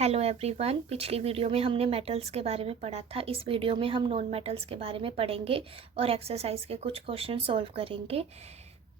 Hello everyone. पिछली video में हमने मेटल्स के बारे में पढ़ा था। इस वीडियो में हम नॉन मेटल्स के बारे में पढ़ेंगे और एक्सरसाइज के कुछ क्वेश्चन सॉल्व करेंगे।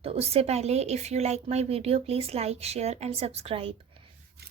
तो उससे पहले if you like my video please like share and subscribe.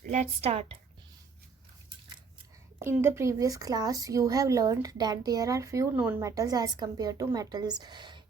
Let's start. In the previous class you have learned that there are few non-metals as compared to metals।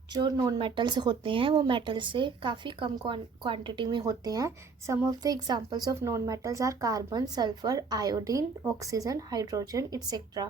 जो non metals होते हैं वो metal से काफ़ी कम quantity में होते हैं। Some of the examples of non metals are carbon, sulphur, iodine, oxygen, hydrogen etcetera.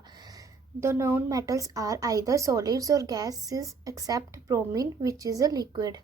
The non metals are either solids और gases except bromine which is a liquid.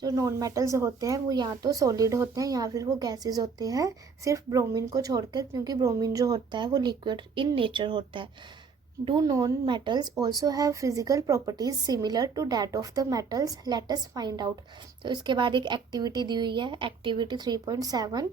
जो नॉन मेटल्स होते हैं वो या तो सॉलिड होते हैं या फिर वो गैसेस होते हैं, सिर्फ ब्रोमीन को छोड़कर, क्योंकि ब्रोमीन जो होता है वो लिक्विड इन नेचर होता है। Do non-metals also have physical properties similar to that of the metals? Let us find out। तो इसके बाद एक एक्टिविटी दी हुई है, activity 3.7।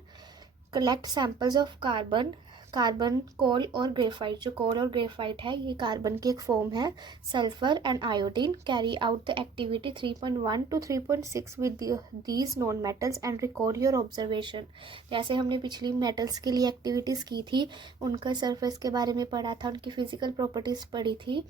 Collect samples of carbon, coal और ग्रेफाइट। जो कोल और ग्रेफाइट है ये कार्बन की एक फॉर्म है। Sulphur and iodine. Carry out the activity 3.1 to 3.6 with these non metals and record your observation. जैसे हमने पिछली मेटल्स के लिए एक्टिविटीज़ की थी, उनका सरफेस के बारे में पढ़ा था, उनकी फिजिकल प्रॉपर्टीज़ पढ़ी थी,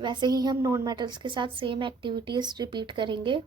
वैसे ही हम नॉन मेटल्स के साथ सेम एक्टिविटीज़ रिपीट करेंगे।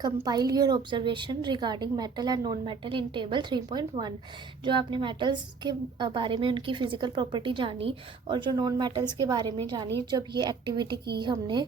Compile your observation regarding metal and non metal in table 3.1। जो आपने मेटल्स के बारे में उनकी फ़िज़िकल प्रॉपर्टी जानी और जो नॉन मेटल्स के बारे में जानी, जब ये एक्टिविटी की हमने,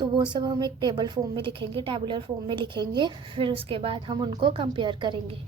तो वो सब हम एक टेबल फॉर्म में लिखेंगे, टेबुलर फॉर्म में लिखेंगे। फिर उसके बाद हम उनको कंपेयर करेंगे।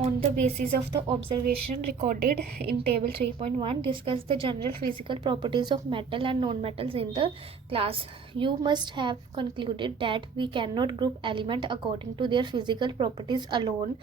On the basis of the observation recorded in table 3.1, discuss the general physical properties of metal and non-metals in the class। You must have concluded that we cannot group element according to their physical properties alone,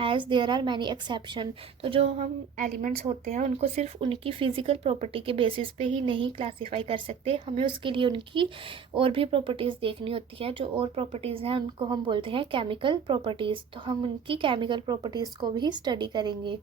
as there are many exception. तो जो हम elements होते हैं उनको सिर्फ उनकी physical property के basis पे ही नहीं क्लासीफाई कर सकते, हमें उसके लिए उनकी और भी प्रॉपर्टीज़ देखनी होती है। जो और प्रॉपर्टीज़ हैं उनको हम बोलते हैं केमिकल प्रॉपर्टीज़। तो हम उनकी केमिकल प्रॉपर्टीज़ को भी स्टडी करेंगे।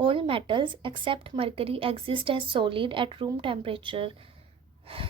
All metals except mercury exist as solid at room temperature.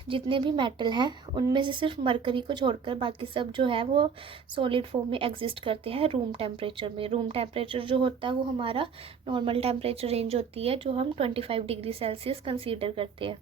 जितने भी मेटल हैं उनमें से सिर्फ मरकरी को छोड़कर बाकी सब जो है वो सॉलिड फॉर्म में एग्जिस्ट करते हैं रूम टेम्परेचर में। रूम टेम्परेचर जो होता है वो हमारा नॉर्मल टेम्परेचर रेंज होती है, जो हम 25 डिग्री सेल्सियस कंसीडर करते हैं।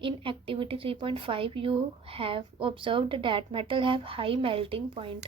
In activity 3.5 you have observed that metal have high melting point.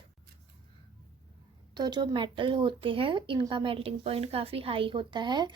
तो जो मेटल होते हैं इनका मेल्टिंग पॉइंट काफ़ी हाई होता है।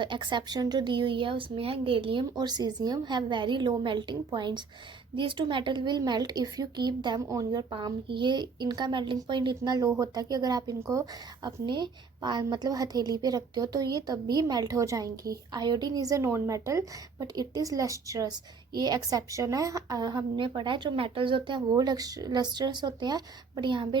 एक्सेप्शन जो दी हुई है उसमें है गैलियम और caesium have very low melting points. These two metal will melt if you keep them on your palm. ये इनका मेल्टिंग पॉइंट इतना लो होता है कि अगर आप इनको अपने पाम मतलब हथेली पे रखते हो तो ये तब भी मेल्ट हो जाएंगी। Iodine is a non metal but it is lustrous. ये एक्सेप्शन है। हमने पढ़ा है जो मेटल्स होते हैं वो लस्ट्रस होते हैं, बट यहाँ पे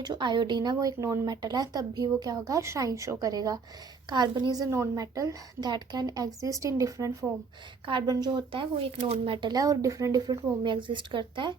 जो आयोडीन है वो एक नॉन मेटल है, तब भी वो क्या होगा, शाइन शो करेगा। Carbon is a non metal that can exist in different form. Carbon जो होता है वो एक नॉन मेटल है और डिफरेंट फॉर्म में एग्जिस्ट करता है।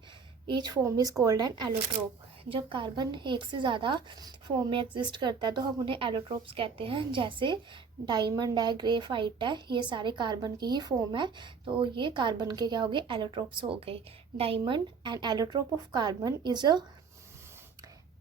Each form is called an allotrope. जब कार्बन एक से ज़्यादा फॉर्म में एग्जिस्ट करता है तो हम उन्हें एलोट्रोप्स कहते हैं। जैसे डायमंड है, ग्रेफाइट है, ये सारे कार्बन की ही फॉर्म है, तो ये कार्बन के क्या हो गए, एलोट्रोप्स हो गए। Diamond and allotrope of carbon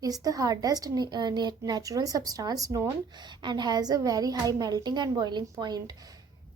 is the hardest natural substance known and has a very high melting and boiling point।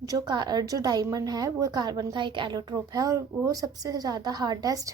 जो डायमंड है वो कार्बन का एक एलोट्रोप है और वो सबसे ज़्यादा हार्डेस्ट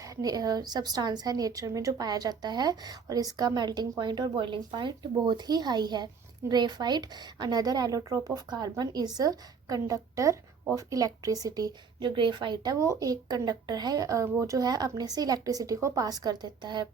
सब्सटेंस है नेचर में जो पाया जाता है, और इसका मेल्टिंग पॉइंट और बॉइलिंग पॉइंट बहुत ही हाई है। Graphite another allotrope of carbon is a conductor of electricity. जो ग्रेफाइट है वो एक कंडक्टर है, वो जो है अपने से इलेक्ट्रिसिटी को पास कर देता है,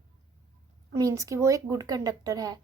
मीन्स कि वो एक गुड कंडक्टर है।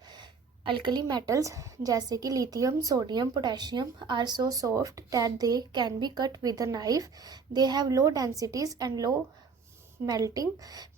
अल्कली मेटल्स जैसे कि lithium, sodium, potassium are so soft that they can be cut with a knife. They have low densities and low melting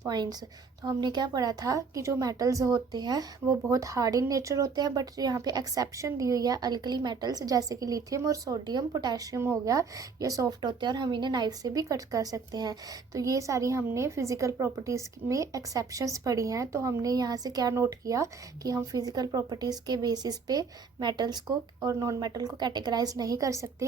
points. तो हमने क्या पढ़ा था कि जो मेटल्स होते हैं वो बहुत हार्ड इन नेचर होते हैं, बट यहाँ पे एक्सेप्शन दी हुई है अल्कली मेटल्स जैसे कि लिथियम और सोडियम, पोटेशियम हो गया, ये सॉफ्ट होते हैं और हम इन्हें नाइफ से भी कट कर सकते हैं। तो ये सारी हमने फिजिकल प्रॉपर्टीज़ में एक्सेप्शंस पढ़ी हैं। तो हमने यहाँ से क्या नोट किया कि हम फिजिकल प्रॉपर्टीज़ के बेसिस पे मेटल्स को और नॉन मेटल को कैटेगराइज नहीं कर सकते।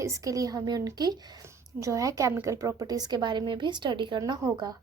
इसके लिए हमें उनकी जो है केमिकल प्रॉपर्टीज़ के बारे में भी स्टडी करना होगा।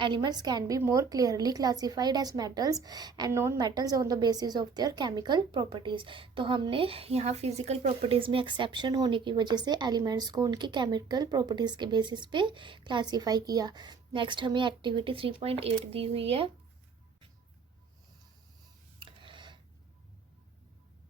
Elements can be more clearly classified as metals and non metals on the basis of their chemical properties. तो हमने यहाँ फिजिकल प्रॉपर्टीज़ में एक्सेप्शन होने की वजह से एलिमेंट्स को उनकी केमिकल प्रॉपर्टीज़ के बेसिस पे क्लासीफाई किया। नेक्स्ट हमें एक्टिविटी 3.8 दी हुई है।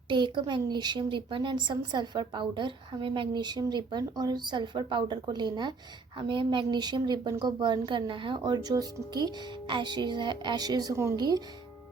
Take a magnesium ribbon and some sulphur powder. हमें मैग्नीशियम रिबन और सल्फ़र पाउडर को लेना है। हमें मैग्नीशियम रिबन को बर्न करना है और जो उसकी एशेज़ होंगी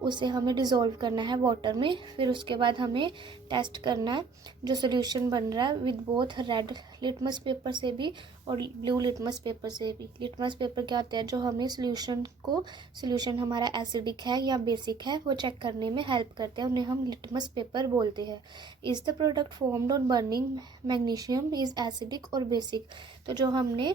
उसे हमें डिज़ोल्व करना है वाटर में। फिर उसके बाद हमें टेस्ट करना है जो सोल्यूशन बन रहा है with both red litmus paper से भी और ब्लू लिटमस पेपर से भी। लिटमस पेपर क्या होता है, जो हमें सोल्यूशन हमारा एसिडिक है या बेसिक है वो चेक करने में हेल्प करते हैं, उन्हें हम लिटमस पेपर बोलते हैं। Is the product formed on burning magnesium is acidic और बेसिक। तो जो हमने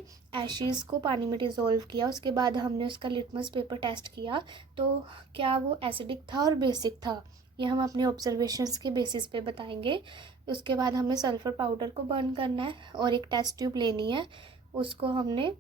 एशेज़ को पानी में डिज़ोल्व किया उसके बाद हमने उसका लिटमस पेपर टेस्ट किया तो क्या वो एसिडिक था और बेसिक था, ये हम अपने ऑब्जर्वेशंस के बेसिस पे बताएंगे। उसके बाद हमें सल्फ़र पाउडर को बर्न करना है और एक टेस्ट ट्यूब लेनी है। उसको हमने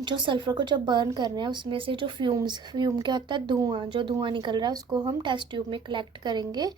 जो सल्फ़र को जब बर्न कर रहे हैं उसमें से जो फ्यूम क्या होता है, जो धुआं निकल रहा है उसको हम टेस्ट ट्यूब में कलेक्ट करेंगे।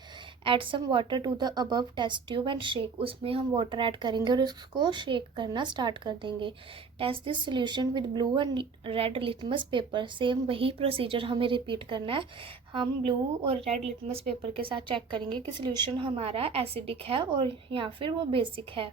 Add some water to the above test tube and shake. उसमें हम वाटर ऐड करेंगे और उसको शेक करना स्टार्ट कर देंगे। Test this solution with blue and red litmus paper. Same वही प्रोसीजर हमें रिपीट करना है। हम ब्लू और रेड लिटमस पेपर के साथ चेक करेंगे कि सोल्यूशन हमारा एसिडिक है और या फिर वो बेसिक है।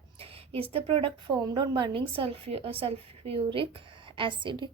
Is the product formed on burning sulphuric acidic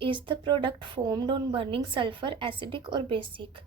Is the product formed on burning sulfur acidic or basic?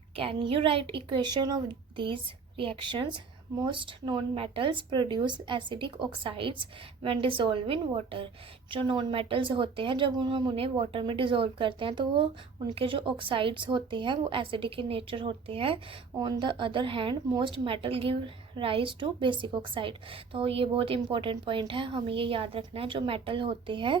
Can you write equation of these reactions? Most non-metals produce acidic oxides when dissolved in water. जो non metals होते हैं जब हम उन्हें water में dissolve करते हैं तो वो उनके जो ऑक्साइड्स होते हैं वो एसिडिक इन नेचर होते हैं। On the other hand most metal give rise to basic oxide. तो ये बहुत इंपॉर्टेंट पॉइंट है, हमें ये याद रखना है। जो मेटल होते हैं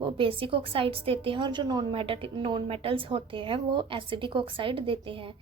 वो बेसिक ऑक्साइड्स देते हैं और जो नॉन मेटल्स होते हैं वो एसिडिक ऑक्साइड देते हैं।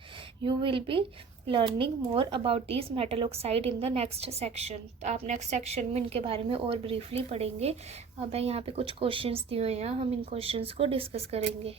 You will be learning more about this metal oxide in the next section. तो आप नेक्स्ट सेक्शन में इनके बारे में और ब्रीफली पढ़ेंगे। अब यहाँ पे कुछ क्वेश्चंस दिए हुए हैं, हम इन क्वेश्चंस को डिस्कस करेंगे।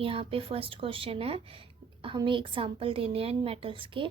यहाँ पे फर्स्ट क्वेश्चन है, हमें एग्जांपल देने हैं इन मेटल्स के।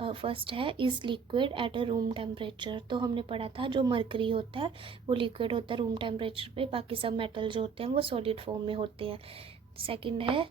फर्स्ट है is liquid at a room temperature. तो हमने पढ़ा था जो मरकरी होता है वो लिक्विड होता है रूम टेम्परेचर पे, बाकी सब मेटल जो होते हैं वो सॉलिड फॉर्म में होते हैं। सेकंड है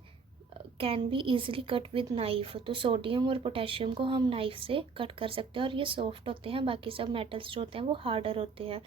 can be easily cut with knife. तो सोडियम और पोटेशियम को हम नाइफ से कट कर सकते हैं और ये सॉफ्ट होते हैं, बाकी सब मेटल्स जो होते हैं वो हार्डर होते हैं।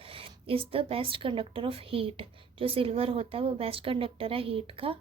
Is the best conductor of heat. जो सिल्वर होता है वो बेस्ट कंडक्टर है हीट का।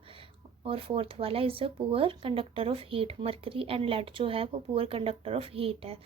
और फोर्थ वाला is a poor conductor of heat. Mercury and lead जो है वो पुअर कंडक्टर ऑफ हीट है।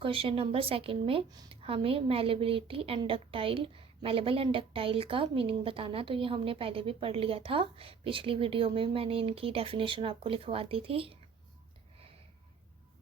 क्वेश्चन नंबर सेकंड में हमें मेलेबल एंड डक्टाइल का मीनिंग बताना। तो ये हमने पहले भी पढ़ लिया था, पिछली वीडियो में मैंने इनकी डेफिनेशन आपको लिखवा दी थी।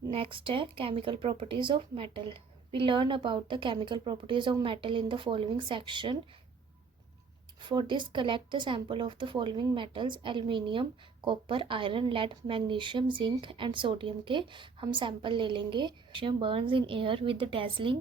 नेक्स्ट है chemical properties of metal. We learn about the chemical properties of metal in the following section. For this, collect the sample of the following metals: aluminium, copper, iron, lead, magnesium, zinc and sodium के हम sample ले लेंगे। Magnesium burns in air with dazzling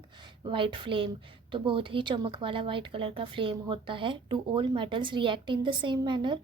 white flame। तो बहुत ही चमक वाला white colour का flame होता है। Do all metals react in the same manner?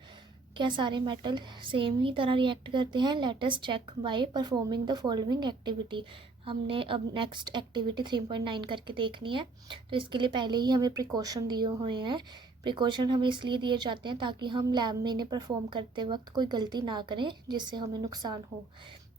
क्या सारे मेटल सेम ही तरह रिएक्ट करते हैं? Let us check by performing the following activity। हमने अब नेक्स्ट एक्टिविटी 3.9 करके देखनी है। तो इसके लिए पहले ही हमें प्रिकॉशन दिए हुए हैं। प्रिकॉशन हमें इसलिए दिए जाते हैं ताकि हम लैब में इन्हें परफॉर्म करते वक्त कोई गलती ना करें जिससे हमें नुकसान हो।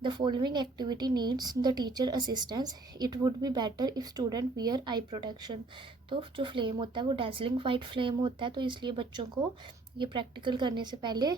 The following activity needs the teacher assistance. It would be better if student wear I protection. तो जो फ्लेम होता है वो डेजलिंग वाइट फ्लेम होता है, तो इसलिए बच्चों को ये प्रैक्टिकल करने से पहले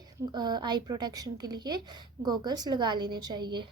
आई प्रोटेक्शन के लिए गॉगल्स लगा लेने चाहिए।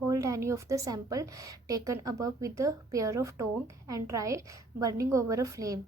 Hold any of the sample taken above with a pair of tongs and try burning over a flame।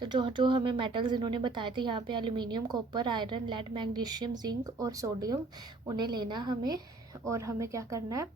तो जो हमें मेटल्स इन्होंने बताए थे यहाँ पे aluminium, copper, iron, lead, magnesium, zinc और सोडियम, उन्हें लेना हमें और हमें क्या करना है,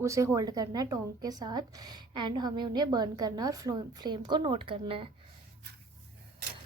उसे होल्ड करना है टोंग के साथ एंड हमें उन्हें बर्न करना है और फ्लेम को नोट करना है।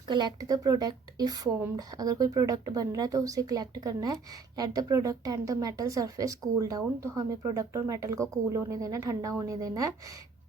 Collect the product if formed. अगर कोई प्रोडक्ट बन रहा है तो उसे कलेक्ट करना है। Let the product and the metal surface cool down. तो हमें प्रोडक्ट और मेटल को कूल होने देना, ठंडा होने देना है।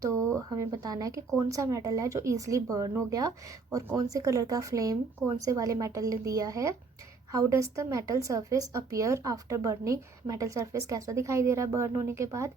तो हमें बताना है कि कौन सा मेटल है जो ईजिली बर्न हो गया और कौन से कलर का फ्लेम कौन से वाले मेटल ने दिया है। How does the metal surface appear after burning, metal surface कैसा दिखाई दे रहा है बर्न होने के बाद।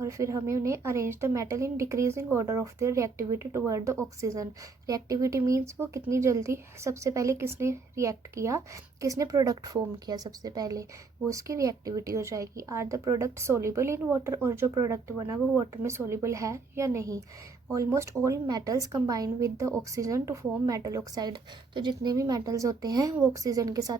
और फिर हमें उन्हें arrange the metal in decreasing order of their reactivity toward the oxygen. Reactivity means वो कितनी जल्दी, सबसे पहले किसने रिएक्ट किया, किसने प्रोडक्ट फॉर्म किया सबसे पहले, वो उसकी रिएक्टिविटी हो जाएगी। Are the product soluble in water, और जो प्रोडक्ट बना वो वाटर में सोल्यूबल है या नहीं। Almost all metals combine with the oxygen to form metal oxide, तो जितने भी मेटल्स होते हैं वो ऑक्सीजन के साथ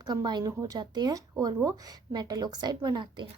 कंबाइन हो जाते हैं और वो मेटल ऑक्साइड बनाते हैं।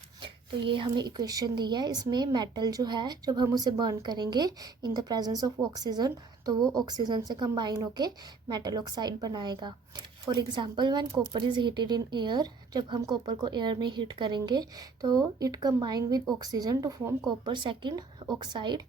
तो ये हमें इक्वेशन दी है, इसमें मेटल जो है जब हम उसे बर्न करेंगे in the presence of oxygen तो वो ऑक्सीजन से कंबाइन होके मेटल ऑक्साइड बनाएगा। For example when copper is heated in air, जब हम कॉपर को एयर में हीट करेंगे तो it combine with oxygen to form copper second oxide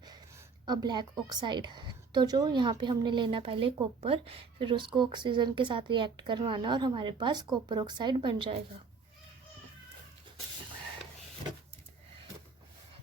a black oxide. तो जो यहाँ पे हमने लेना पहले कॉपर, फिर उसको ऑक्सीजन के साथ रिएक्ट करवाना और हमारे पास कॉपर ऑक्साइड बन जाएगा।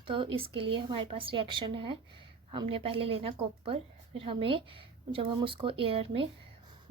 तो इसके लिए हमारे पास रिएक्शन है, हमने पहले लेना कॉपर, फिर हमें जब हम उसको एयर में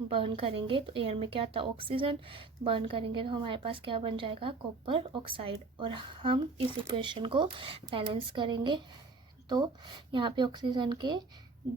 बर्न करेंगे तो एयर में क्या आता है ऑक्सीजन, बर्न करेंगे तो हमारे पास क्या बन जाएगा कॉपर ऑक्साइड। और हम इस इक्वेशन को बैलेंस करेंगे तो यहाँ पे ऑक्सीजन के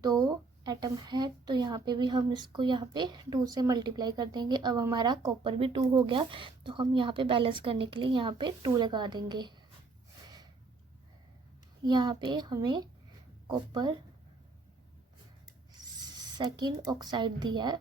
2 एटम है तो यहाँ पे भी हम इसको यहाँ पे 2 से मल्टीप्लाई कर देंगे। अब हमारा कॉपर भी 2 हो गया तो हम यहाँ पे बैलेंस करने के लिए यहाँ पे 2 लगा देंगे। यहाँ पे हमें कॉपर सेकेंड ऑक्साइड दिया है।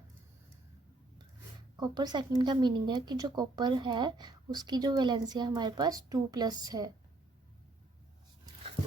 कॉपर सेकेंड का मीनिंग है कि जो कॉपर है उसकी जो वैलेंसी है हमारे पास 2+ है।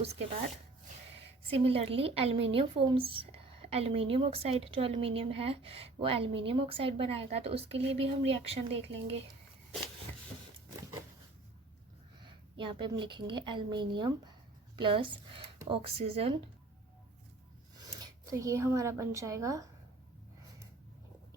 उसके बाद similarly aluminium forms aluminium oxide, जो एल्युमिनियम है वो एल्युमिनियम ऑक्साइड बनाएगा तो उसके लिए भी हम रिएक्शन देख लेंगे। यहाँ पे हम लिखेंगे एल्युमिनियम प्लस ऑक्सीजन, तो ये हमारा बन जाएगा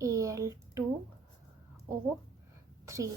Al2O3।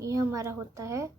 ये हमारा होता है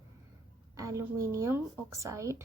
एल्युमिनियम ऑक्साइड।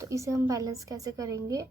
तो इसे हम बैलेंस कैसे करेंगे,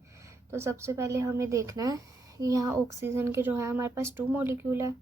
तो सबसे पहले हमें देखना है यहाँ ऑक्सीजन के जो है हमारे पास 2 मॉलिक्यूल है,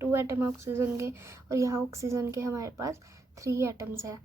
2 एटम है ऑक्सीजन के, और यहाँ ऑक्सीजन के हमारे पास 3 एटम्स है।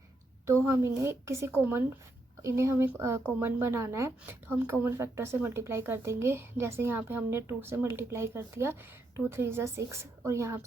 तो हम इन्हें हमें कॉमन बनाना है तो हम कॉमन फैक्टर से मल्टीप्लाई कर देंगे। जैसे यहाँ पे हमने 2 से मल्टीप्लाई कर दिया, 2 3 ज़ा 6, और यहाँ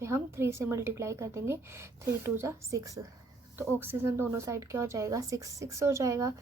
पे हम 3 से मल्टीप्लाई कर देंगे, 3 2 ज़ा 6। तो ऑक्सीजन दोनों साइड क्या हो जाएगा 6 6 हो जाएगा।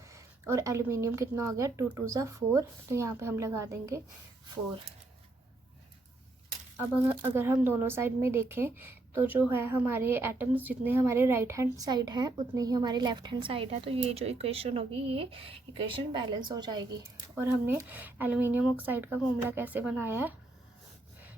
और एल्युमिनियम कितना हो गया 2 2 ज़ा 4, तो यहाँ पे हम लगा देंगे 4। अब अगर हम दोनों साइड में देखें तो जो है हमारे एटम्स जितने हमारे राइट हैंड साइड हैं उतने ही हमारे लेफ़्ट हैंड साइड है, तो ये जो इक्वेशन होगी ये इक्वेशन बैलेंस हो जाएगी। और हमने एल्युमिनियम ऑक्साइड का फॉर्मूला कैसे बनाया है,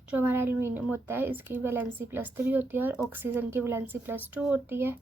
जो हमारा एल्युमिनियम होता है इसकी वैलेंसी +3 होती है और ऑक्सीजन की वैलेंसी +2 होती है।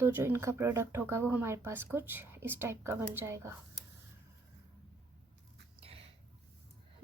तो जो इनका प्रोडक्ट होगा वो हमारे पास कुछ इस टाइप का बन जाएगा।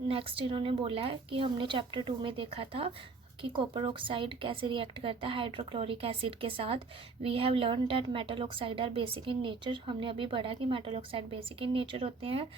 नेक्स्ट इन्होंने बोला है कि हमने चैप्टर 2 में देखा था कि कॉपर ऑक्साइड कैसे रिएक्ट करता है हाइड्रोक्लोरिक एसिड के साथ। We have learn that metal oxide are basic in nature, हमने अभी पढ़ा कि metal oxide basic in nature होते हैं।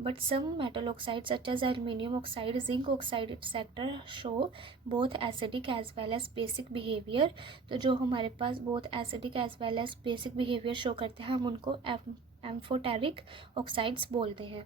But some metal oxide such as aluminium oxide, zinc oxide etcetera show both acidic as well as basic behaviour. तो जो हमारे पास both acidic as well as basic behaviour show करते हैं हम उनको एम्फोटेरिक ऑक्साइड्स बोलते हैं।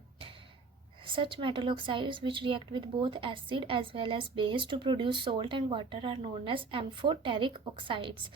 Such metal oxides which react with both acid as well as base to produce salt and water are known as amphoteric oxides।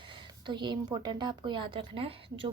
तो ये important है, आपको याद रखना है, जो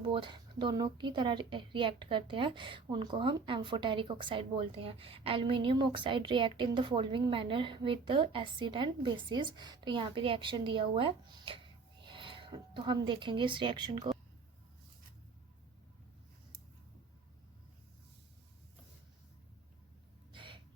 दोनों की तरह रिएक्ट करते हैं उनको हम एम्फोटेरिक ऑक्साइड बोलते हैं। Aluminium oxide react in the following manner with the acid and bases, तो यहाँ पे रिएक्शन दिया हुआ है तो हम देखेंगे इस रिएक्शन को।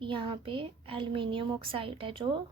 यहाँ पे एल्युमिनियम ऑक्साइड है जो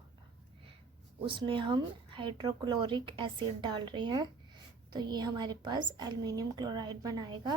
उसमें हम हाइड्रोक्लोरिक एसिड डाल रहे हैं, तो ये हमारे पास एल्युमिनियम क्लोराइड बनाएगा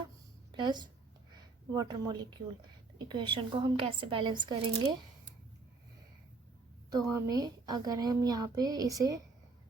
प्लस वाटर मॉलिक्यूल। इक्वेशन को हम कैसे बैलेंस करेंगे, तो हमें अगर हम यहाँ पे इसे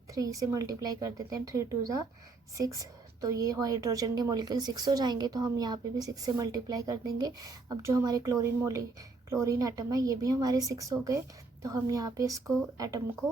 3 से मल्टीप्लाई कर देते हैं, 3 2 ज़ा 6, तो ये हाइड्रोजन के मॉलिक्यूल 6 हो जाएंगे, तो हम यहाँ पे भी 6 से मल्टीप्लाई कर देंगे। अब जो हमारे क्लोरीन एटम है ये भी हमारे 6 हो गए, तो हम यहाँ पे इसको एटम को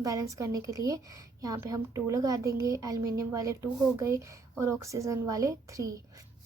बैलेंस करने के लिए यहाँ पे हम 2 लगा देंगे। एल्युमिनियम वाले 2 हो गए और ऑक्सीजन वाले 3,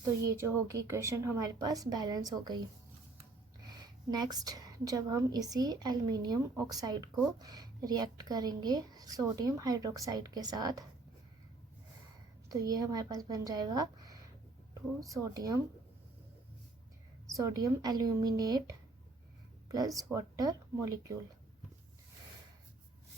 तो ये जो होगी इक्वेशन हमारे पास बैलेंस हो गई। नेक्स्ट, जब हम इसी एल्युमिनियम ऑक्साइड को रिएक्ट करेंगे सोडियम हाइड्रोक्साइड के साथ, तो ये हमारे पास बन जाएगा 2 sodium aluminate plus water molecule.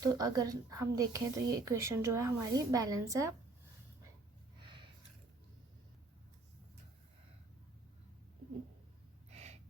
तो अगर हम देखें तो ये इक्वेशन जो है हमारी बैलेंस है।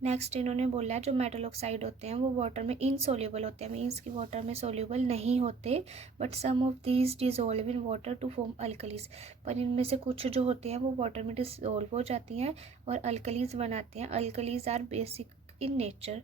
नेक्स्ट इन्होंने बोला जो मेटल ऑक्साइड होते हैं वो वाटर में इनसोल्यूबल होते हैं, मीन्स कि वाटर में सोल्यूबल नहीं होते, but some of these dissolve in water to form alkalis. पर इनमें से कुछ जो होते हैं वो वाटर में डिजोल्व हो जाती हैं और अल्कलीज बनाते हैं। Alkalis are basic in nature,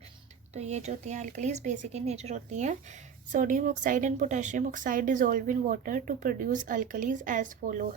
तो ये जो होती हैं अल्कलीज बेसिक इन नेचर होती हैं। Sodium oxide and potassium oxide dissolve in water to produce alkalis as follow.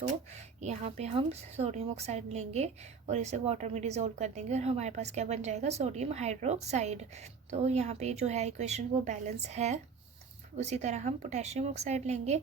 तो यहाँ पे हम सोडियम ऑक्साइड लेंगे और इसे वाटर में डिज़ोल्व कर देंगे और हमारे पास क्या बन जाएगा, सोडियम हाइड्रोक्साइड। तो यहाँ पे जो है इक्वेशन वो बैलेंस है। उसी तरह हम पोटेशियम ऑक्साइड लेंगे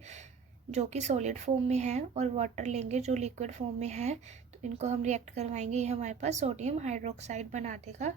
जो कि सॉलिड फॉर्म में है और वाटर लेंगे जो लिक्विड फॉर्म में है, तो इनको हम रिएक्ट करवाएंगे, ये हमारे पास सोडियम हाइड्रोक्साइड बना देगा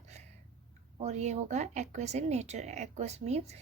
और ये होगा aqueous in nature. Aqueous means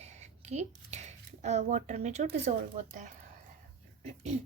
कि वाटर में जो डिज़ोल्व होता है।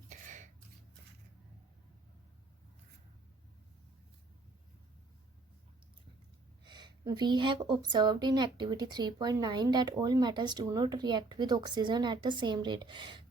We have observed in activity 3.9 that all metals do not react with oxygen at the same rate.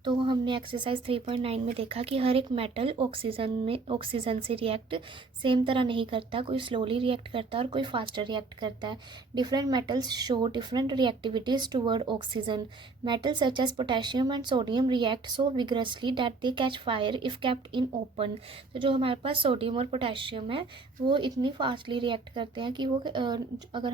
तो हमने एक्सरसाइज 3.9 में देखा कि हर एक मेटल ऑक्सीजन से रिएक्ट सेम तरह नहीं करता, कोई स्लोली रिएक्ट करता है और कोई फास्टर रिएक्ट करता है। Different metals show different reactivities toward oxygen. Metals such as potassium and sodium react so vigorously that they catch fire if kept in open. तो जो हमारे पास सोडियम और पोटेशियम है वो इतनी फास्टली रिएक्ट करते हैं कि वो अगर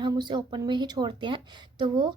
हम उसे ओपन में ही छोड़ते हैं तो वो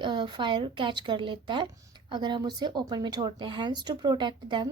फायर कैच कर लेता है अगर हम उसे ओपन में छोड़ते हैं। Hence to protect them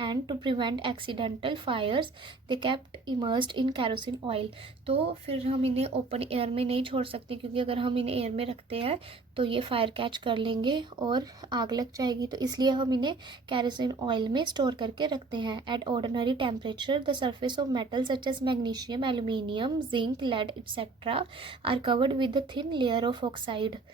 and to prevent accidental fires they kept immersed in kerosene oil. तो फिर हम इन्हें ओपन एयर में नहीं छोड़ सकते, क्योंकि अगर हम इन्हें एयर में रखते हैं तो ये फायर कैच कर लेंगे और आग लग जाएगी, तो इसलिए हम इन्हें कैरोसिन ऑयल में स्टोर करके रखते हैं। At ordinary temperature the surface of metal such as magnesium, aluminium, zinc, lead etcetera are covered with the thin layer of oxide.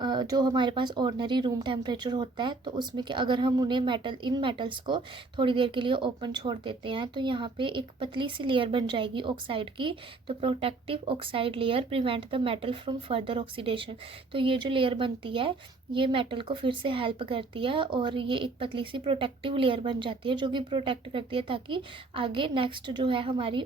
जो हमारे पास ऑर्डिनरी रूम टेम्परेचर होता है तो उसमें कि अगर हम उन्हें इन मेटल्स को थोड़ी देर के लिए ओपन छोड़ देते हैं तो यहाँ पे एक पतली सी लेयर बन जाएगी ऑक्साइड की। तो protective oxide layer prevent the metal from further oxidation. तो ये जो लेयर बनती है ये मेटल को फिर से हेल्प करती है और ये एक पतली सी प्रोटेक्टिव लेयर बन जाती है जो कि प्रोटेक्ट करती है ताकि आगे नेक्स्ट जो है हमारी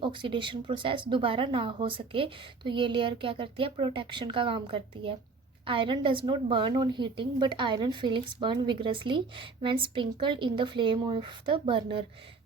ऑक्सीडेशन प्रोसेस दोबारा ना हो सके। तो ये लेयर क्या करती है, प्रोटेक्शन का काम करती है। Iron does not burn on heating, but iron filings burn vigorously when sprinkled in the flame of the burner.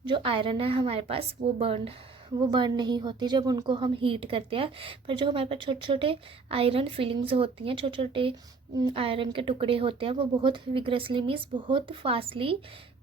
जो आयरन है हमारे पास वो बर्न नहीं होती जब उनको हम हीट करते हैं, पर जो हमारे पास छोटे छोटे आयरन फिलिंग्स होती हैं, छोटे छोटे आयरन के टुकड़े होते हैं, वो बहुत विग्रसली मीन्स बहुत फास्टली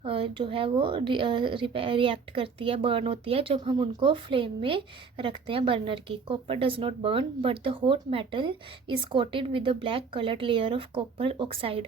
जो है वो रिएक्ट करती है, बर्न होती है जब हम उनको फ्लेम में रखते हैं बर्नर की। Copper does not burn but the hot metal is coated with the black coloured layer of copper oxide.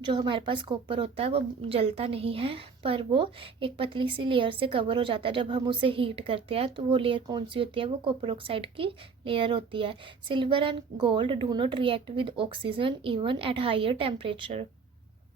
जो हमारे पास कॉपर होता है वो जलता नहीं है पर वो एक पतली सी लेयर से कवर हो जाता है। जब हम उसे हीट करते हैं तो वो लेयर कौन सी होती है, वो कॉपर ऑक्साइड की लेयर होती है। Silver and gold do not react with oxygen even at higher temperature.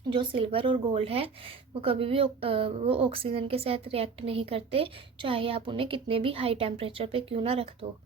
जो सिल्वर और गोल्ड है वो कभी भी वो ऑक्सीजन के साथ रिएक्ट नहीं करते, चाहे आप उन्हें कितने भी हाई टेम्परेचर पे क्यों ना रख दो।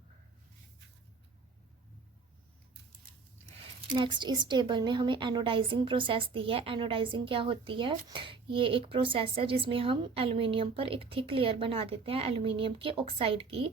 नेक्स्ट इस टेबल में हमें एनोडाइजिंग प्रोसेस दी है। एनोडाइजिंग क्या होती है, ये एक प्रोसेस है जिसमें हम एल्युमिनियम पर एक थिक लेयर बना देते हैं एल्युमिनियम के ऑक्साइड की।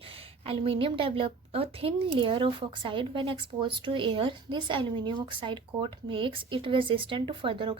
Aluminium develop a thin layer of oxide when exposed to air. This aluminium oxide coat makes it resistant to further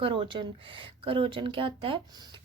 corrosion. Corrosion क्या होता है,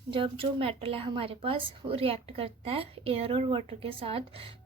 जब जो मेटल है हमारे पास वो रिएक्ट करता है एयर और वाटर के साथ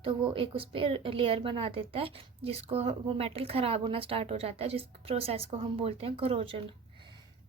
तो वो एक उस पर लेयर बना देता है जिसको वो मेटल ख़राब होना स्टार्ट हो जाता है, जिस प्रोसेस को हम बोलते हैं करोजन।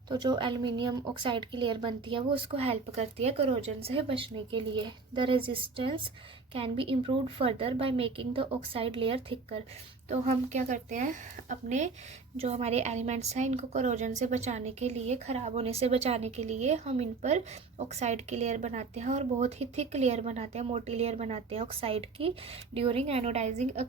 तो जो एल्युमिनियम ऑक्साइड की लेयर बनती है वो उसको हेल्प करती है करोजन से बचने के लिए। The resistance can be improved further by making the oxide layer thicker. तो हम क्या करते हैं, अपने जो हमारे एलिमेंट्स हैं इनको करोजन से बचाने के लिए, ख़राब होने से बचाने के लिए हम इन पर ऑक्साइड की लेयर बनाते हैं और बहुत ही थिक लेयर बनाते हैं, मोटी लेयर बनाते हैं ऑक्साइड की। During anodising a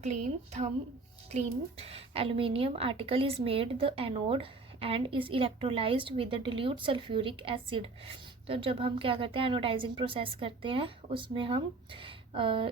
clean aluminium article is made the anode and is electrolysed with the dilute sulphuric acid. तो जब हम क्या करते हैं, एनोडाइजिंग प्रोसेस करते हैं, उसमें हम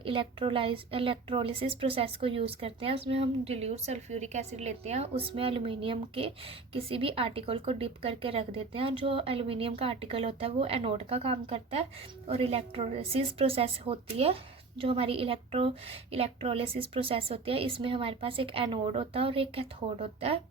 इलेक्ट्रोलिसिस प्रोसेस को यूज़ करते हैं। उसमें हम डिल्यूट सल्फ्यूरिक एसिड लेते हैं, उसमें एल्युमिनियम के किसी भी आर्टिकल को डिप करके रख देते हैं। जो एल्युमिनियम का आर्टिकल होता है वो एनोड का काम करता है और इलेक्ट्रोलिसिस प्रोसेस होती है। जो हमारी इलेक्ट्रोलिसिस प्रोसेस होती है, इसमें हमारे पास एक एनोड होता है और एक कैथोड होता है।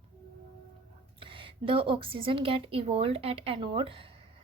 The oxygen get evolved at anode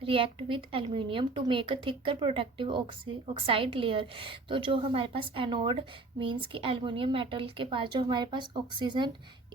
react with aluminium to make a thicker protective oxide layer। तो जो हमारे पास एनोड मीन्स कि एल्युमिनियम मेटल के पास जो हमारे पास ऑक्सीजन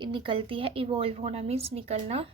निकलती है, इवोल्व होना मीन्स निकलना,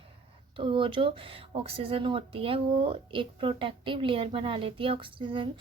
तो वो जो ऑक्सीजन होती है वो एक प्रोटेक्टिव लेयर बना लेती है ऑक्सीजन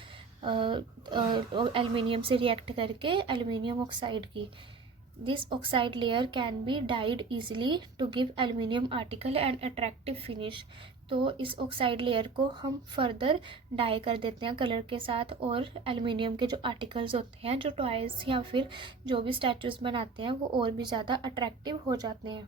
एल्युमिनियम से रिएक्ट करके एल्युमिनियम ऑक्साइड की। This oxide layer can be dyed easily to give aluminium article an attractive finish। तो इस ऑक्साइड लेयर को हम फर्दर डाई कर देते हैं कलर के साथ और एल्युमिनियम के जो आर्टिकल्स होते हैं, जो टॉयज़ या फिर जो भी स्टैचूज बनाते हैं, वो और भी ज़्यादा अट्रैक्टिव हो जाते हैं।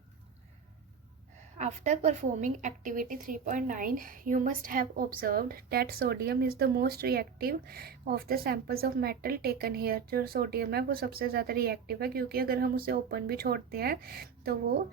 After performing activity 3.9, you must have observed that sodium is the most reactive of the samples of metal taken here। जो सोडियम है वो सबसे ज़्यादा रिएक्टिव है, क्योंकि अगर हम उसे ओपन भी छोड़ते हैं तो वो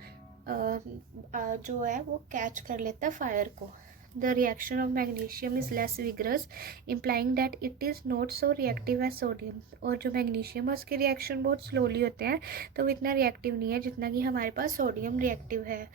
जो है वो कैच कर लेता है फायर को। The reaction of magnesium is less vigorous, implying that it is not so reactive as sodium। और जो मैग्नीशियम है उसके रिएक्शन बहुत स्लोली होते हैं, तो वो इतना रिएक्टिव नहीं है जितना कि हमारे पास सोडियम रिएक्टिव है।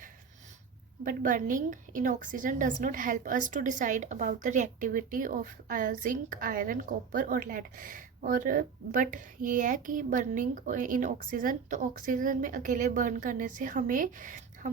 But burning in oxygen does not help us to decide about the reactivity of zinc, iron, copper और lead। और बट ये है कि बर्निंग इन ऑक्सीजन, तो ऑक्सीजन में अकेले बर्न करने से हम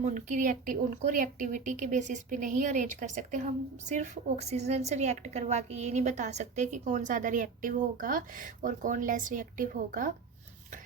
उनको रिएक्टिविटी के बेसिस पे नहीं अरेंज कर सकते। हम सिर्फ ऑक्सीजन से रिएक्ट करवा के ये नहीं बता सकते कि कौन ज़्यादा रिएक्टिव होगा और कौन लेस रिएक्टिव होगा।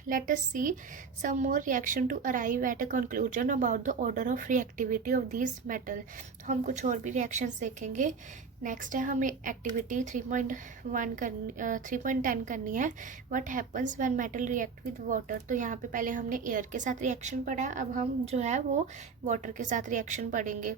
Let us see some more reaction to arrive at a conclusion about the order of reactivity of these metal। तो हम कुछ और भी reactions देखेंगे। नेक्स्ट है हमें एक्टिविटी 3.10 करनी है। What happens when metal react with water। तो यहाँ पे पहले हमने एयर के साथ रिएक्शन पढ़ा, अब हम जो है वो वाटर के साथ रिएक्शन पढ़ेंगे।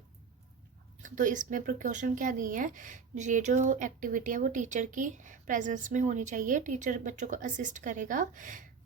तो इसमें प्रिकॉशन क्या दी है, ये जो एक्टिविटी है वो टीचर की प्रेजेंस में होनी चाहिए, टीचर बच्चों को असिस्ट करेगा।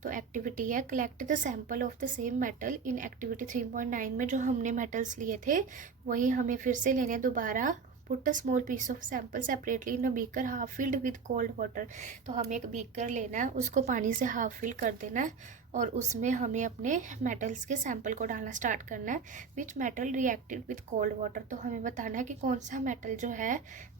तो एक्टिविटी है collect the sample of the same metal. In activity 3.9 में जो हमने मेटल्स लिए थे वही हमें फिर से लेने दोबारा। Put a small piece of sample separately in a beaker half filled with cold water. तो हमें एक बीकर लेना है, उसको पानी से हाफ फिल कर देना है और उसमें हमें अपने मेटल्स के सैंपल को डालना स्टार्ट करना है। Which metal reacted with cold water. तो हमें बताना है कि कौन सा मेटल जो है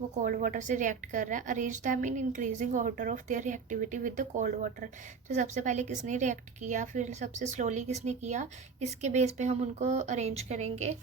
वो कोल्ड वाटर से रिएक्ट कर रहा है। Arrange them in increasing order of their reactivity with the cold water. तो सबसे पहले किसने रिएक्ट किया, फिर सबसे स्लोली किसने किया, इसके बेस पे हम उनको अरेंज करेंगे।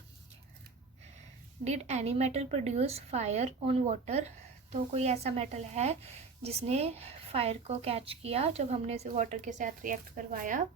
Did any metal produce fire on water. तो कोई ऐसा मेटल है जिसने फायर को कैच किया जब हमने इसे वाटर के साथ रिएक्ट करवाया।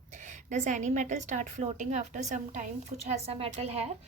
Does any metal start floating after some time. कुछ ऐसा मेटल है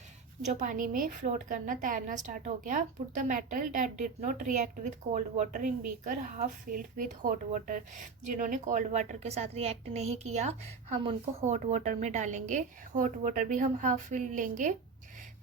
जो पानी में फ्लोट करना, तैरना स्टार्ट हो गया। Put the metal that did not react with cold water in beaker half filled with hot water. जिन्होंने कोल्ड वाटर के साथ रिएक्ट नहीं किया हम उनको हॉट वाटर में डालेंगे। हॉट वाटर भी हम हाफ फिल्ड लेंगे।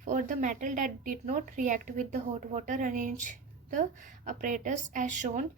For the metal that did not react with the hot water arrange the apparatus as shown.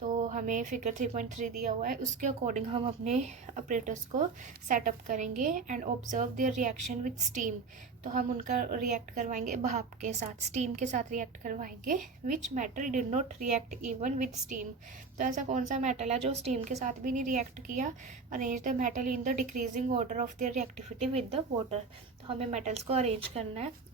तो हमें फिगर 3.3 दिया हुआ है, उसके अकॉर्डिंग हम अपने ऑपरेटर्स को सेटअप करेंगे। And observe their reaction with steam. तो हम उनका रिएक्ट करवाएंगे भाप के साथ, स्टीम के साथ रिएक्ट करवाएंगे। Which metal did not react even with steam. तो ऐसा कौन सा मेटल है जो स्टीम के साथ भी नहीं रिएक्ट किया। Arrange the metal in the decreasing order of their reactivity with the water. तो हमें मेटल्स को अरेंज करना है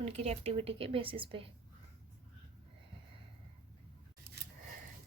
उनकी रिएक्टिविटी के बेसिस पे।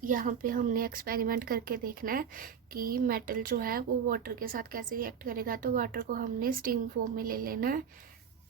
यहाँ पे हमने एक्सपेरिमेंट करके देखना है कि मेटल जो है वो वाटर के साथ कैसे रिएक्ट करेगा। तो वाटर को हमने स्टीम फॉर्म में ले लेना है।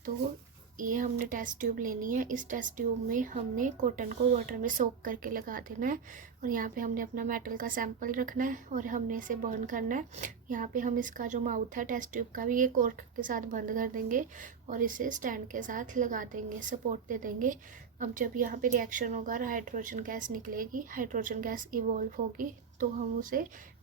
तो ये हमने टेस्ट ट्यूब लेनी है। इस टेस्ट ट्यूब में हमने कॉटन को वाटर में सोक करके लगा देना है और यहाँ पे हमने अपना मेटल का सैंपल रखना है और हमने इसे बर्न करना है। यहाँ पे हम इसका जो माउथ है टेस्ट ट्यूब का भी ये कॉर्क के साथ बंद कर देंगे और इसे स्टैंड के साथ लगा देंगे, सपोर्ट दे देंगे। अब जब यहाँ पे रिएक्शन होगा और हाइड्रोजन गैस निकलेगी, हाइड्रोजन गैस इवॉल्व होगी, तो हम उसे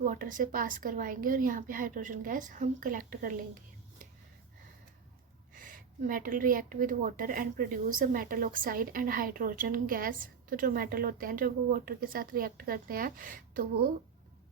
वाटर से पास करवाएंगे और यहाँ पे हाइड्रोजन गैस हम कलेक्ट कर लेंगे। Metal react with water and produce metal oxide and hydrogen gas. तो जो मेटल होते हैं जब वो वाटर के साथ रिएक्ट करते हैं तो वो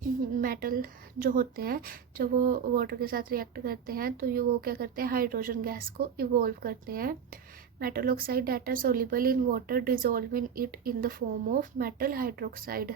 मेटल जो होते हैं जब वो वाटर के साथ रिएक्ट करते हैं तो ये वो क्या करते हैं, हाइड्रोजन गैस को इवॉल्व करते हैं। Metal oxide that are soluble in water dissolve in it in the form of metal hydroxide.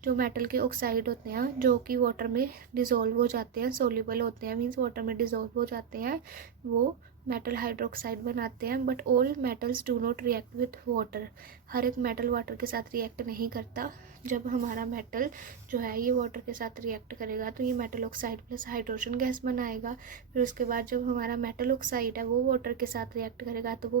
जो मेटल के ऑक्साइड होते हैं जो कि वाटर में डिज़ोल्व हो जाते हैं, सोल्यूबल होते हैं मीन्स वाटर में डिज़ोल्व हो जाते हैं, वो मेटल हाइड्रोक्साइड बनाते हैं। But all metals do not react with water. हर एक मेटल वाटर के साथ रिएक्ट नहीं करता। जब हमारा मेटल जो है ये वाटर के साथ रिएक्ट करेगा तो ये metal oxide plus hydrogen gas बनाएगा। फिर उसके बाद जब हमारा मेटल ऑक्साइड है वो वाटर के साथ रिएक्ट करेगा तो वो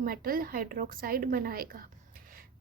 मेटल हाइड्रोक्साइड बनाएगा।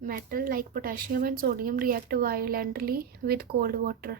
Metal like potassium and sodium react violently with cold water.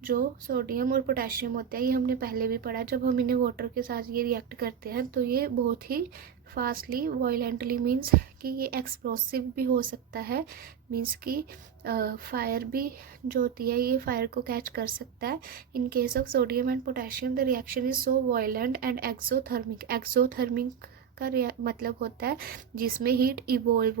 जो सोडियम और पोटेशियम होते हैं ये हमने पहले भी पढ़ा, जब हम इन्हें वाटर के साथ ये रिएक्ट करते हैं तो ये बहुत ही फास्टली, वायलेंटली मीन्स कि ये एक्सप्लोसिव भी हो सकता है, मीन्स कि फायर भी जो होती है ये फायर को कैच कर सकता है। In case of sodium and potassium the reaction is so violent and exothermic. Exothermic का मतलब होता है जिसमें हीट इवॉल्व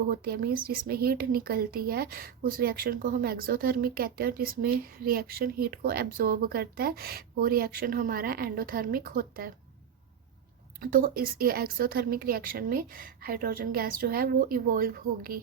होती है, मीन्स जिसमें हीट निकलती है, उस रिएक्शन को हम एक्सोथर्मिक कहते हैं। और जिसमें रिएक्शन हीट को एब्जॉर्ब करता है वो रिएक्शन हमारा एंडोथर्मिक होता है। तो इस एक्सोथर्मिक रिएक्शन में हाइड्रोजन गैस जो है वो इवॉल्व होगी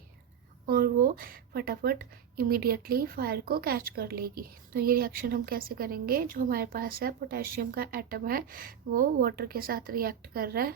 और वो फटाफट इमीडिएटली फायर को कैच कर लेगी। तो ये रिएक्शन हम कैसे करेंगे, जो हमारे पास है पोटेशियम का एटम है वो वाटर के साथ रिएक्ट कर रहा है,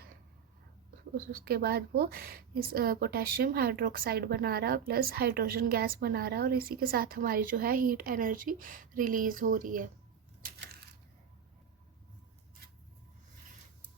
उसके बाद वो इस पोटेशियम हाइड्रोक्साइड बना रहा है प्लस हाइड्रोजन गैस बना रहा है और इसी के साथ हमारी जो है हीट एनर्जी रिलीज हो रही है।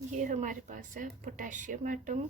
ये हमारे पास है पोटेशियम एटम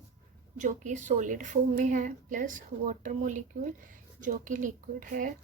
जो कि सॉलिड फॉर्म में है प्लस वाटर मॉलिक्यूल जो कि लिक्विड है,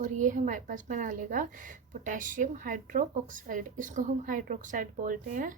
और ये हमारे पास बना लेगा पोटेशियम हाइड्रोक्साइड, इसको हम हाइड्रोक्साइड बोलते हैं,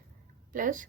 प्लस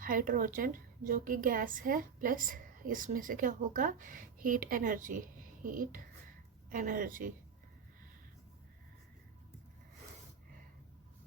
हाइड्रोजन जो कि गैस है, प्लस इसमें से क्या होगा, हीट एनर्जी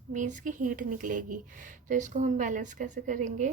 मीन्स की हीट निकलेगी। तो इसको हम बैलेंस कैसे करेंगे,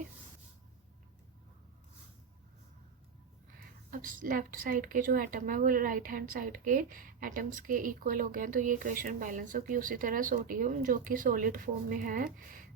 अब लेफ्ट साइड के जो एटम है वो राइट हैंड साइड के एटम्स के इक्वल हो गए, तो ये इक्वेशन बैलेंस होगी। उसी तरह सोडियम जो कि सॉलिड फॉर्म में है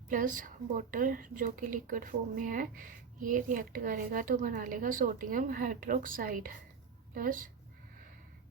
प्लस वाटर जो कि लिक्विड फॉर्म में है, ये रिएक्ट करेगा तो बना लेगा सोडियम हाइड्रोक्साइड, प्लस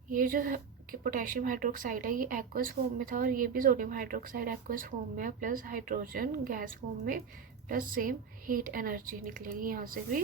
ये जो है कि पोटेशियम हाइड्रोक्साइड है ये एक्वस फॉर्म में था और ये भी सोडियम हाइड्रोक्साइड एक्वस फॉर्म में है, प्लस हाइड्रोजन गैस फॉर्म में, प्लस सेम हीट एनर्जी निकलेगी यहाँ से भी।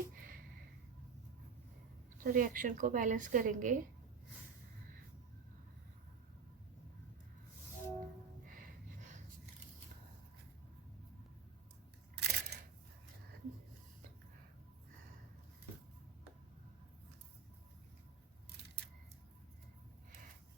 तो रिएक्शन को बैलेंस करेंगे।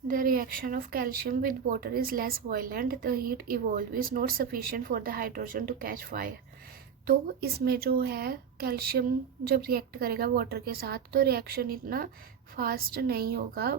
The reaction of calcium with water is less violent. The heat evolved is not sufficient for the hydrogen to catch fire. तो इसमें जो है कैल्शियम जब रिएक्ट करेगा वाटर के साथ तो रिएक्शन इतना फास्ट नहीं होगा,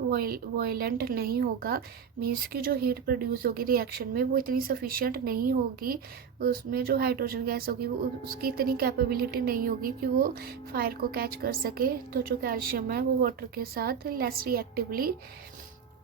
वायलेंट नहीं होगा, मीन्स की जो हीट प्रोड्यूस होगी रिएक्शन में वो इतनी सफिशिएंट नहीं होगी, उसमें जो हाइड्रोजन गैस होगी वो उसकी इतनी कैपेबिलिटी नहीं होगी कि वो फायर को कैच कर सके। तो जो कैल्शियम है वो वाटर के साथ लेस रिएक्टिवली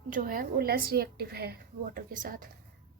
जो है वो लेस रिएक्टिव है वाटर के साथ।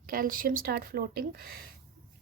कैल्शियम स्टार्ट फ्लोटिंग,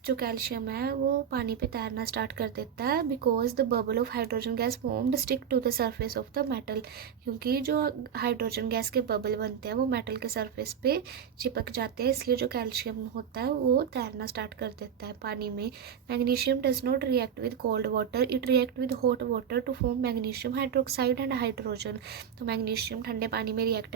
जो कैल्शियम है वो पानी पे तैरना स्टार्ट कर देता है because the bubble of hydrogen gas formed stick to the surface of the metal, क्योंकि जो हाइड्रोजन गैस के बबल बनते हैं वो मेटल के सरफेस पे चिपक जाते हैं, इसलिए जो कैल्शियम होता है वो तैरना स्टार्ट कर देता है पानी में। Magnesium does not react with cold water, it react with hot water to form magnesium hydroxide and hydrogen. तो मैग्नीशियम ठंडे पानी में रिएक्ट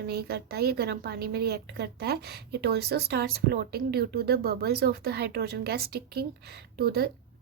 नहीं करता, ये गर्म पानी में रिएक्ट करता है। It also starts floating due to the bubbles of the hydrogen gas sticking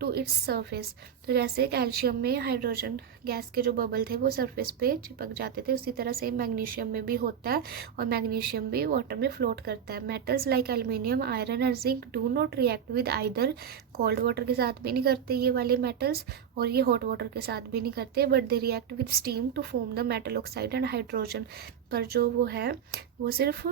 to its surface. तो जैसे कैल्शियम में हाइड्रोजन गैस के जो बबल थे वो सरफेस पे चिपक जाते थे, उसी तरह से मैग्नीशियम में भी होता है, और मैग्नीशियम भी वाटर में फ्लोट करता है। मेटल्स लाइक एल्युमिनियम, आयरन और zinc do not react with either, cold water के साथ भी नहीं करते ये वाले मेटल्स, और ये हॉट वाटर के साथ भी नहीं करते, but they react with steam to form the metal oxide and hydrogen. पर जो वो है वो सिर्फ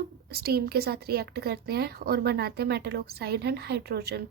स्टीम के साथ रिएक्ट करते हैं और बनाते हैं मेटल ऑक्साइड एंड हाइड्रोजन।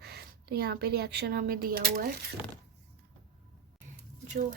तो यहाँ पे रिएक्शन हमें दिया हुआ है, जो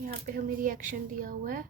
यहाँ पे हमें रिएक्शन दिया हुआ है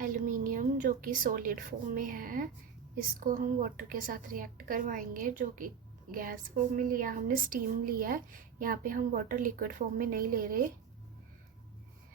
एल्युमिनियम जो कि सॉलिड फॉर्म में है, इसको हम वाटर के साथ रिएक्ट करवाएंगे, जो कि गैस फॉर्म में लिया हमने, स्टीम लिया है। यहाँ पे हम वाटर लिक्विड फॉर्म में नहीं ले रहे।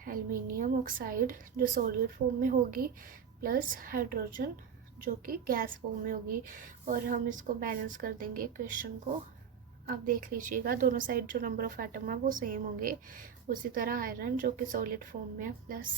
एल्युमिनियम ऑक्साइड जो सॉलिड फॉर्म में होगी प्लस हाइड्रोजन जो कि गैस फॉर्म में होगी, और हम इसको बैलेंस कर देंगे इक्वेशन को। आप देख लीजिएगा दोनों साइड जो नंबर ऑफ एटम है वो सेम होंगे। उसी तरह आयरन जो कि सॉलिड फॉर्म में है प्लस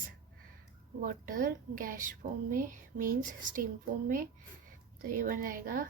वाटर गैस फॉर्म में मींस स्टीम फॉर्म में, तो ये बन जाएगा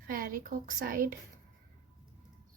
ferric oxide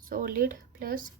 solid plus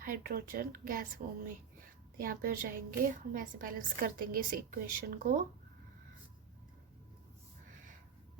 hydrogen gas form में। तो यहाँ पे हो जाएंगे, हम ऐसे बैलेंस कर देंगे इस इक्वेशन को।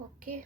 ओके,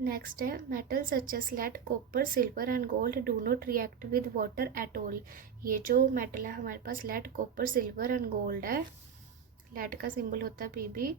नेक्स्ट है metal such as lead, copper, silver and gold do not react with water at all. ये जो मेटल है हमारे पास lead, copper, silver and gold है। लेड का सिंबल होता है Pb,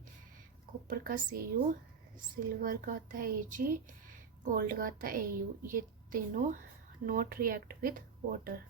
कॉपर का Cu, सिल्वर का होता है Ag, गोल्ड का होता है Au। ये तीनों not react with water.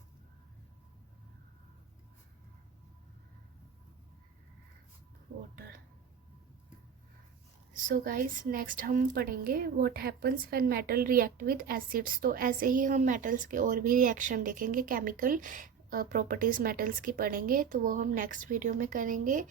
So guys next हम पढ़ेंगे what happens when metal react with acids. तो ऐसे ही हम मेटल्स के और भी रिएक्शन देखेंगे, केमिकल प्रॉपर्टीज़ मेटल्स की पढ़ेंगे, तो वो हम नेक्स्ट वीडियो में करेंगे।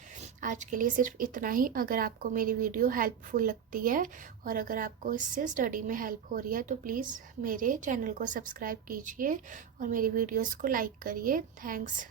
आज के लिए सिर्फ इतना ही। अगर आपको मेरी वीडियो हेल्पफुल लगती है और अगर आपको इससे स्टडी में हेल्प हो रही है तो प्लीज़ मेरे चैनल को सब्सक्राइब कीजिए और मेरी वीडियोस को लाइक करिए। Thanks,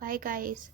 bye guys.